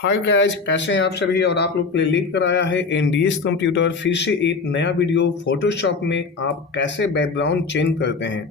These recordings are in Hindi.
हाय गाइस, कैसे हैं आप सभी। और आप लोग के लिए लेकर आया है एनडीएस कंप्यूटर फिर से एक नया वीडियो। फोटोशॉप में आप कैसे बैकग्राउंड चेंज करते हैं।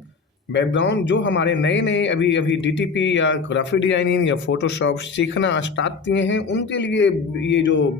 बैकग्राउंड जो हमारे नए नए अभी अभी डीटीपी या ग्राफिक डिजाइनिंग या फोटोशॉप सीखना स्टार्ट किए हैं, उनके लिए ये जो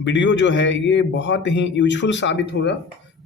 वीडियो जो है ये बहुत ही यूजफुल साबित होगा।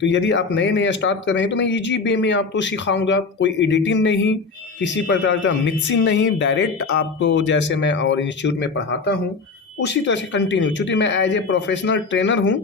तो यदि आप नए नए स्टार्ट कर रहे हैं तो मैं इजी वे में आपको सिखाऊंगा। कोई एडिटिंग नहीं, किसी प्रकार का मिक्सिंग नहीं, डायरेक्ट आपको जैसे मैं और इंस्टीट्यूट में पढ़ाता हूँ उसी तरह से कंटिन्यू। चूँकि मैं एज ए प्रोफेशनल ट्रेनर हूँ,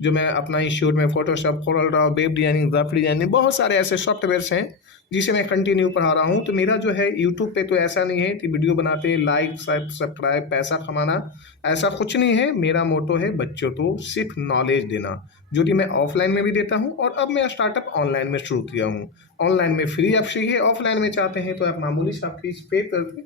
जो मैं अपना इंस्टीट्यूट में Photoshop, Corel Draw, web designing, graphic designing, बहुत सारे ऐसे सॉफ्टवेयर्स हैं जिसे मैं कंटिन्यू पढ़ा रहा हूँ। तो मेरा जो है यूट्यूब पे तो ऐसा नहीं है कि वीडियो बनाते लाइक सब्सक्राइब पैसा कमाना, ऐसा कुछ नहीं है। मेरा मोटो है बच्चों को सिर्फ नॉलेज देना, जो कि मैं ऑफलाइन में भी देता हूँ और अब मैं स्टार्टअप ऑनलाइन में शुरू किया हूँ। ऑनलाइन में फ्री आप सीखिए, ऑफलाइन में चाहते हैं तो आप मामूली सा फीस पे करके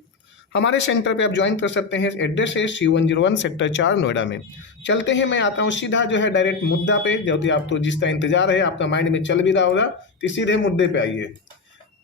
हमारे सेंटर पे आप ज्वाइन कर सकते हैं। एड्रेस है C101 सेक्टर 4 नोएडा में। चलते हैं, मैं आता हूँ सीधा जो है डायरेक्ट मुद्दा पे। जो कि आप तो जिसका इंतजार है आपका माइंड में चल भी रहा होगा, तो सीधे मुद्दे पे आइए।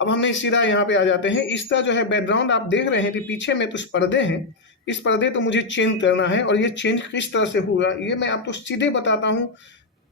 अब हमने सीधा यहाँ पे आ जाते हैं। इस तरह जो है बैकग्राउंड आप देख रहे हैं कि पीछे में कुछ पर्दे हैं। इस पर्दे तो मुझे चेंज करना है, और ये चेंज किस तरह से होगा ये मैं आपको सीधे बताता हूँ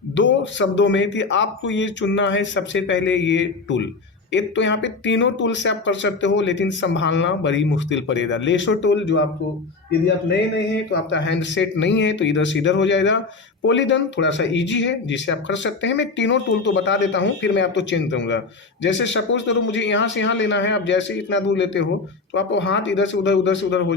दो शब्दों में। कि आपको ये चुनना है सबसे पहले ये टूल। एक तो यहाँ पे तीनों टूल से आप कर सकते हो, लेकिन संभालना बड़ी मुश्किल पड़ेगा। लेसो टूल, जो आपको यदि आप नए नए हैं तो आपका हैंड सेट नहीं है तो इधर से इधर हो जाएगा। पॉलीगन थोड़ा सा इजी है जिसे आप कर सकते हैं। मैं तीनों टूल तो बता देता हूँ, फिर मैं आपको चेंज करूँगा। जैसे सपोज करो मुझे यहाँ से यहाँ लेना है, आप जैसे इतना दूर लेते हो तो आपको हाथ इधर से उधर हो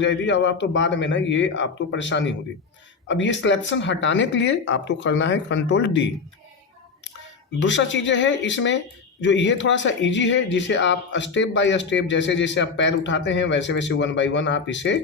जाएगी, और आप तो बाद में ना ये आपको परेशानी होगी। अब ये सिलेक्शन हटाने के लिए आपको करना है Ctrl+D। दूसरा चीज़ है इसमें, जो ये थोड़ा सा इजी है, जिसे आप स्टेप बाय स्टेप जैसे जैसे आप पैर उठाते हैं वैसे वैसे 1 बाय 1 आप इसे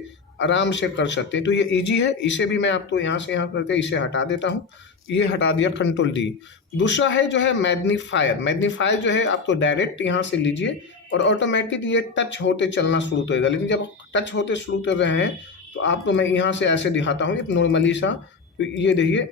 आराम से कर सकते हैं। तो ये इजी है, इसे भी मैं आपको यहाँ से यहाँ करके इसे हटा देता हूँ। ये हटा दिया, Ctrl+D। दूसरा है जो है मैग्नीफायर। मैग्नीफायर जो है आप तो डायरेक्ट यहाँ से लीजिए और ऑटोमेटिक ये टच होते चलना शुरू करेगा। लेकिन जब टच होते शुरू कर रहे हैं तो आपको मैं यहाँ से ऐसे दिखाता हूँ एक नॉर्मली सा। तो ये देखिए,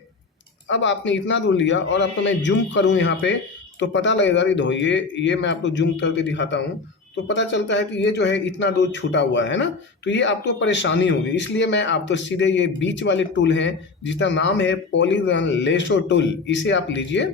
अब आपने इतना दूर लिया और अब तो मैं जूम करूँ यहाँ पे तो पता लगेगा। दो ये मैं आपको जूम करके दिखाता हूँ तो पता चलता है कि ये जो है इतना दूर छूटा हुआ है ना। तो ये आपको परेशानी होगी, इसलिए मैं आपको सीधे ये बीच वाले टूल हैं जिसका नाम है पॉलीगन लेसो टूल, इसे आप लीजिए।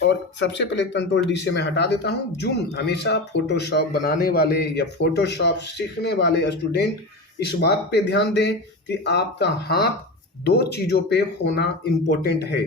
और सबसे पहले Ctrl+D से मैं हटा देता हूँ जूम। हमेशा फोटोशॉप बनाने वाले या फोटोशॉप सीखने वाले स्टूडेंट इस बात पे ध्यान दें कि आपका हाथ दो चीज़ों पे होना इम्पोर्टेंट है।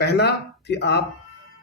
पहला कि आप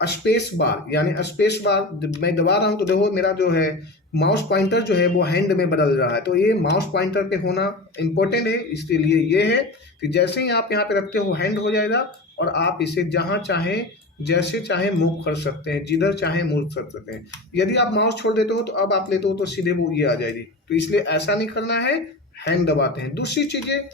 स्पेस बार, यानी स्पेस बार मैं दबा रहा हूँ तो देखो मेरा जो है माउस पॉइंटर जो है वो हैंड में बदल रहा है। तो ये माउस पॉइंटर पे होना इम्पोर्टेंट है। इसके लिए ये है कि जैसे ही आप यहाँ पे रखते हो हैंड हो जाएगा, और आप इसे जहाँ चाहें जैसे चाहे मूव कर सकते हैं, जिधर चाहे मूव कर सकते हैं। यदि आप माउस छोड़ देते हो तो अब आप लेते हो तो सीधे वो ये आ जाएगी। तो इसलिए ऐसा नहीं करना है, हैंड दबाते हैं। दूसरी चीज़ें,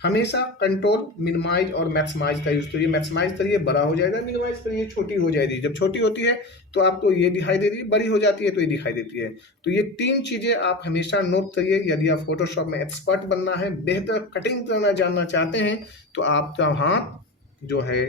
हमेशा कंट्रोल, मिनिमाइज और मैक्सिमाइज का यूज करिए। मैक्सिमाइज करिए बड़ा हो जाएगा, मिनिमाइज करिए छोटी हो जाएगी। जब छोटी होती है तो आपको ये दिखाई दे रही है, बड़ी हो जाती है तो ये दिखाई देती है। तो ये तीन चीज़ें आप हमेशा नोट करिए। यदि आप फोटोशॉप में एक्सपर्ट बनना है, बेहतर कटिंग करना जानना चाहते हैं, तो आपका हाथ जो है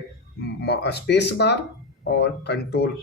स्पेस बार और Ctrl+,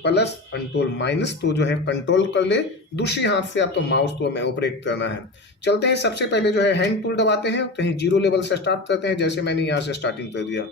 Ctrl- तो जो है कंट्रोल कर ले। दूसरी हाथ से आपको माउस को हमें ऑपरेट करना है। चलते हैं, सबसे पहले जो है हैंड टूल दबाते हैं, कहीं 0 लेवल से स्टार्ट करते हैं। जैसे मैंने यहाँ से स्टार्टिंग कर दिया।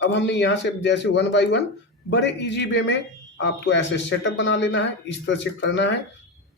अब हमने यहाँ से जैसे 1 बाय 1 बड़े इजी वे में आपको ऐसे सेटअप बना लेना है, इस तरह से करना है।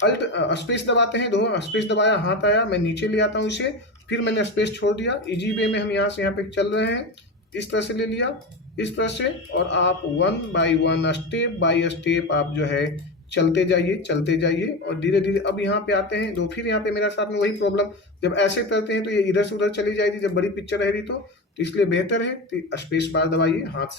अल्ट स्पेस दबाते हैं, दो स्पेस दबाया, हाथ आया, मैं नीचे ले आता हूँ इसे, फिर मैंने स्पेस छोड़ दिया। इजी वे में हम यहाँ से यहाँ पे चल रहे हैं, इस तरह से ले लिया, इस तरह से। और आप 1 बाय 1 स्टेप बाय स्टेप आप जो है चलते जाइए और धीरे धीरे। अब यहाँ पे आते हैं, तो फिर यहाँ पे मेरा साथ में वही प्रॉब्लम, जब ऐसे करते हैं तो ये इधर से उधर चली जाएगी जब बड़ी पिक्चर रहेगी तो इसलिए बेहतर है कि स्पेस बार दबाइए, हाथ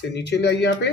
से नीचे ले आइए यहाँ पे,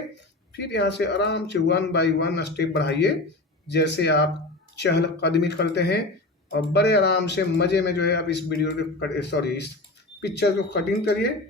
फिर यहाँ से आराम से 1 बाय 1 स्टेप बढ़ाइए, जैसे आप चहलकदमी करते हैं। और बड़े आराम से मजे में जो है आप इस वीडियो को इस पिक्चर को कटिंग करिए।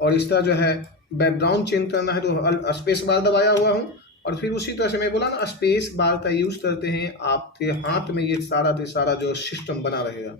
और इस तरह जो है बैकग्राउंड चेंज करना है तो स्पेस बार दबाया हुआ हूँ, और फिर उसी तरह से मैं बोला ना स्पेस बार का यूज करते हैं, आपके हाथ में ये सारा जो सिस्टम बना रहेगा।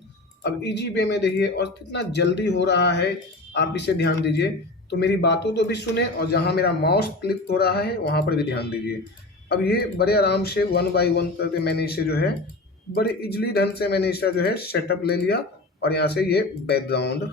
अब इजी वे में देखिए, और कितना जल्दी हो रहा है, आप इसे ध्यान दीजिए। तो मेरी बातों तो भी सुने, और जहाँ मेरा माउस क्लिक हो रहा है वहाँ पर भी ध्यान दीजिए। अब ये बड़े आराम से 1 बाय 1 करके मैंने इसे जो है बड़े इजली ढंग से मैंने इसका जो है सेटअप ले लिया, और यहाँ से ये बैकग्राउंड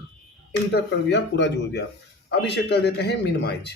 इंटर कर दिया, पूरा जोड़ दिया। अब इसे कर देते हैं मिनिमाइज।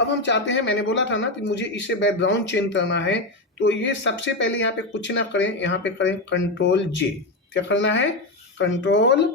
अब हम चाहते हैं, मैंने बोला था ना कि मुझे इसे बैकग्राउंड चेंज करना है, तो ये सबसे पहले यहाँ पे कुछ ना करें, यहाँ पे करें कंट्रोल जे। क्या करना है? कंट्रोल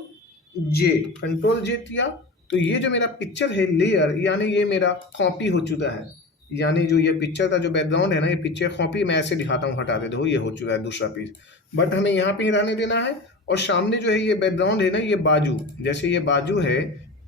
जे। कंट्रोल जे किया तो ये जो मेरा पिक्चर है लेयर, यानी ये मेरा कॉपी हो चुका है। यानी जो ये पिक्चर का जो बैकग्राउंड है ना, ये पिक्चर कॉपी मैं ऐसे दिखाता हूँ, हटा देते हो, ये हो चुका है दूसरा पीस। बट हमें यहाँ पे ही रहने देना है। और सामने जो है ये बैकग्राउंड है ना, ये बाजू, जैसे ये बाजू है,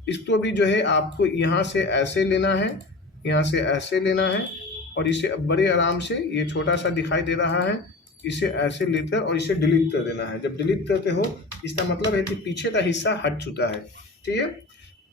इसको भी जो है आपको यहाँ से ऐसे लेना है, यहाँ से ऐसे लेना है, और इसे बड़े आराम से, ये छोटा सा दिखाई दे रहा है, इसे ऐसे लेकर और इसे डिलीट कर देना है। जब डिलीट करते हो इसका मतलब है कि पीछे का हिस्सा हट चुका है। ठीक है,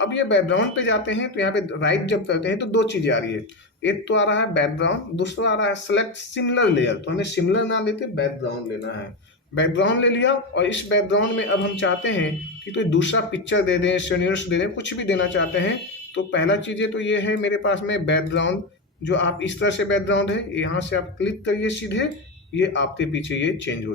अब ये बैकग्राउंड पे जाते हैं तो यहाँ पे राइट जब करते हैं तो दो चीज़ें आ रही है। एक तो आ रहा है बैकग्राउंड, दूसरा आ रहा है सेलेक्ट सिमिलर लेयर। तो हमें सिमिलर ना लेते बैकग्राउंड लेना है। बैकग्राउंड ले लिया और इस बैकग्राउंड में अब हम चाहते हैं कि कोई दूसरा पिक्चर दे दें, सीनियर्स दे दें, कुछ भी देना चाहते हैं। तो पहला चीज़ें तो ये है मेरे पास में बैकग्राउंड, जो आप इस तरह से बैकग्राउंड है, यहाँ से आप क्लिक करिए सीधे, ये आपके पीछे ये चेंज हो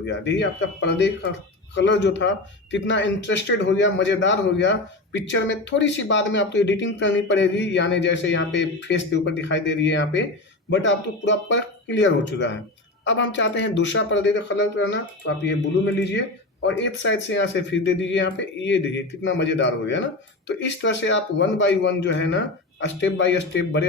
गया। देखिए आपका पर्दे का कलर जो था कितना इंटरेस्टेड हो गया, मज़ेदार हो गया। पिक्चर में थोड़ी सी बाद में आपको एडिटिंग करनी पड़ेगी, यानी जैसे यहाँ पे फेस के ऊपर दिखाई दे रही है यहाँ पे, बट आपको पूरा पर क्लियर हो चुका है। अब हम चाहते हैं दूसरा पर्दे का कलर करना, तो आप ये ब्लू में लीजिए और एक साइड से यहाँ से फिर दे दीजिए यहाँ पे, ये देखिए कितना मज़ेदार हो गया ना। तो इस तरह से आप 1 बाई 1 जो है ना, स्टेप बाय स्टेप बड़े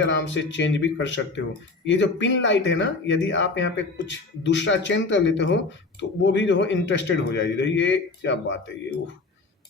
आराम से चेंज भी कर सकते हो। ये जो पिन लाइट है ना, यदि आप यहाँ पे कुछ दूसरा चेंज कर लेते हो तो वो भी जो हो इंटरेस्टेड हो जाएगी। तो ये क्या बात है, ये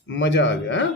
मज़ा आ गया है,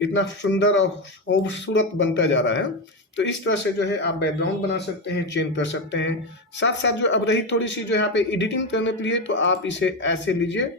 इतना सुंदर और खूबसूरत बनता जा रहा है। तो इस तरह से जो है आप बैकग्राउंड बना सकते हैं, चेंज कर सकते हैं। साथ साथ जो अब रही थोड़ी सी जो यहाँ पे एडिटिंग करने के लिए, तो आप इसे ऐसे लीजिए,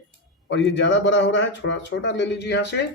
और ये ज़्यादा बड़ा हो रहा है, थोड़ा छोटा ले लीजिए यहाँ से,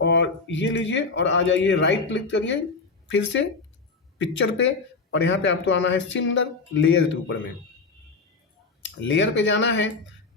और ये लीजिए और आ जाइए, राइट क्लिक करिए फिर से पिक्चर पे, और यहाँ पे आपको आना है सिमिलर लेयर के ऊपर में, लेयर पे जाना है।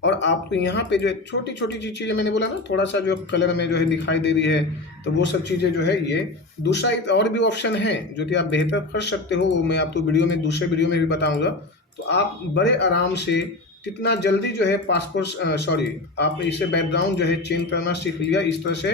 और आपको यहाँ पे जो है छोटी छोटी चीज़ें, मैंने बोला ना थोड़ा सा जो कलर में जो है दिखाई दे रही है, तो वो सब चीज़ें जो है ये दूसरा एक और भी ऑप्शन है जो कि आप बेहतर कर सकते हो, वो मैं आपको वीडियो में, दूसरे वीडियो में भी बताऊंगा। तो आप बड़े आराम से कितना जल्दी जो है आप इसे बैकग्राउंड जो है चेंज करना सीख लिया इस तरह से।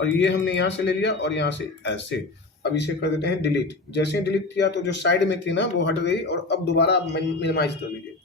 और ये हमने यहाँ से ले लिया और यहाँ से ऐसे, अब इसे कर देते हैं डिलीट। जैसे ही डिलीट किया तो जो साइड में थी ना वो हट गई, और अब दोबारा आप मिनिमाइज कर लीजिए।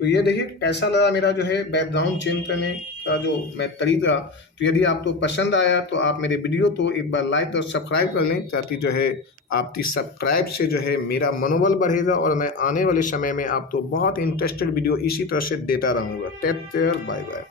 तो ये देखिए कैसा लगा मेरा जो है बैकग्राउंड चेंज करने का जो मैं तरीका। तो यदि आपको पसंद आया तो आप मेरे वीडियो को एक बार लाइक और सब्सक्राइब कर लें, ताकि जो है आपकी सब्सक्राइब से जो है मेरा मनोबल बढ़ेगा, और मैं आने वाले समय में आपको बहुत इंटरेस्टेड वीडियो इसी तरह से देता रहूँगा। Take care, bye bye.